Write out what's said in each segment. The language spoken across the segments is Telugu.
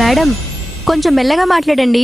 మేడం, కొంచెం మెల్లగా మాట్లాడండి.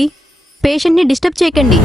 పేషెంట్ని డిస్టర్బ్ చేయకండి.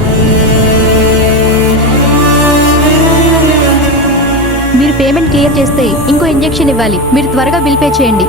మీరు పేమెంట్ క్లియర్ చేస్తే ఇంకో ఇంజెక్షన్ ఇవ్వాలి. మీరు త్వరగా బిల్ పే చేయండి.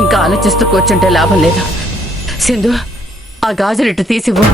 ఇంకా ఆలోచిస్తూ కూర్చుంటే లాభం లేదు. సింధు, ఆ గాజులు ఇటు తీసివ్వు.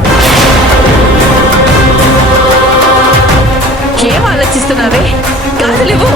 ఏం ఆలోచిస్తున్నావే? గాజులు ఇవ్వు.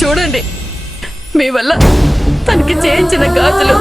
చూడండి, మీ వల్ల తనకి చేయించిన గాజులు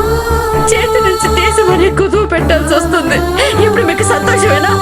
చేతి నుంచి తీసి మరీ కుదువు పెట్టాల్సి వస్తుంది. ఇప్పుడు మీకు సంతోషమేనా?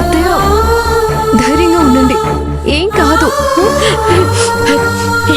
అత్తయ్య, ధైర్యంగా ఉండండి, ఏం కాదు.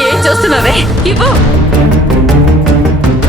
ఏం చూస్తున్నావే? ఇవ్వు.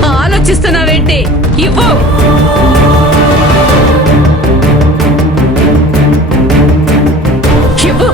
ఆలోచిస్తున్నావేంటి? ఇవ్వు. ఇవ్వు.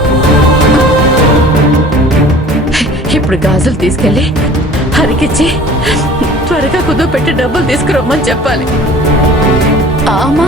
ఇప్పుడు గాజులు తీసుకెళ్ళి హరికిచ్చి త్వరగా కుదువు పెట్టి డబ్బులు తీసుకురమ్మని చెప్పాలి. అమ్మా,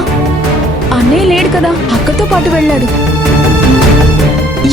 అన్నయ్య లేడు కదా, అక్కతో పాటు వెళ్ళాడు.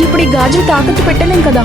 ఇప్పుడు ఈ గాజులు తాకట్టు పెట్టలేం కదా.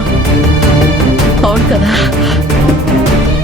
అవును కదా,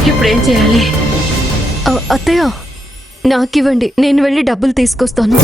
ఇప్పుడేం చేయాలి? అత్తయ్య, నాకివ్వండి, నేను వెళ్ళి డబ్బులు తీసుకొస్తాను.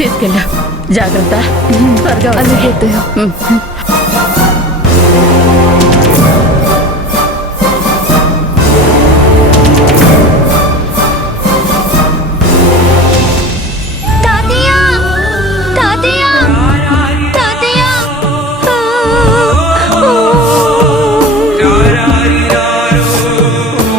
తీసుకెళ్ళా, జాగ్రత్త. త్వరగా అలాగే అత్తయ్య.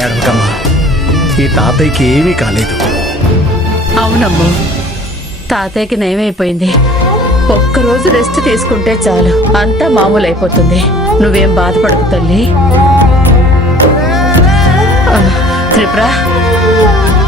ఏడవకమ్మా, ఈ తాతయ్యకి ఏమీ కాలేదు. అవునమ్మా, తాతయ్యకి నయమైపోయింది. ఒక్కరోజు రెస్ట్ తీసుకుంటే చాలు, అంతా మామూలు అయిపోతుంది. నువ్వేం బాధపడకు తల్లి. త్రిపుర,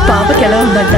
పాపకి ఎలా ఉందంట?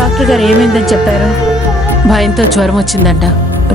డాక్టర్ గారు ఏమైందని చెప్పారు? భయంతో జ్వరం వచ్చిందంట,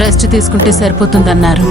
రెస్ట్ తీసుకుంటే సరిపోతుందన్నారు.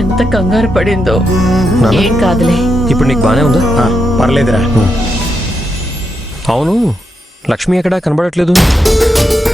ఎంత కంగారు పడిందో. ఏం కాదులే. ఇప్పుడు నీకు బానే ఉందా? పర్లేదురా. అవును, లక్ష్మి ఎక్కడా కనబడట్లేదు.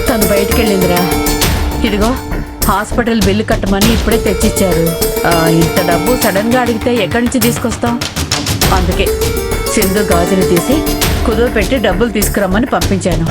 తను బయటికెళ్ళిందిరా. ఇదిగో హాస్పిటల్ బిల్లు కట్టమని ఇప్పుడే తెచ్చిచ్చారు. ఇంత డబ్బు సడన్ గా అడిగితే ఎక్కడి నుంచి తీసుకొస్తాం? అందుకే సింధు గాజులు తీసి కుదువ పెట్టి డబ్బులు తీసుకురమ్మని పంపించాను.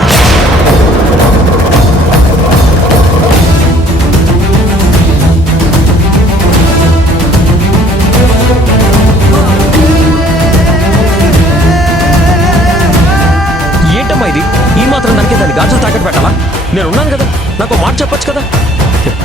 ఏంటమ్మా ఇది? ఈ మాత్రం దానికి దాన్ని గాజులు తాకట్టు పెట్టాలా? నేను ఉన్నాను కదా, నాకు మాట చెప్పొచ్చు కదా.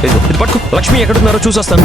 ఇది పట్టుకో, లక్ష్మి ఎక్కడున్నారో చూసొస్తాను.